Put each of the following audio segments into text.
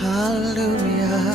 Hallelujah.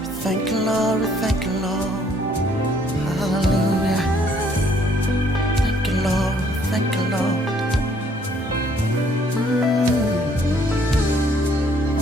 We thank you, Lord. We thank you, Lord. Hallelujah. Thank you, Lord. Thank you, Lord.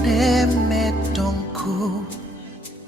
Neme donku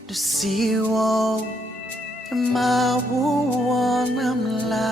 the siwo ma namla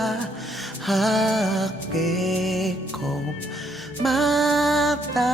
hakbeko matane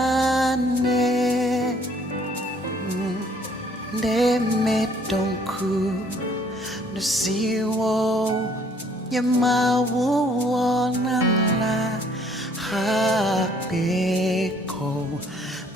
neme donku the siwo ma namla hakbeko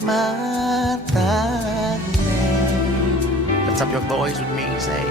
matane. Lift up your voice with me, say.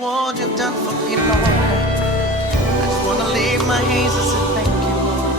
What you've done for me, Lord, I just want to lift my hands and say thank you, Lord.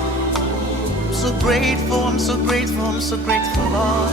I'm so grateful, I'm so grateful, I'm so grateful, Lord.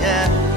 Yeah.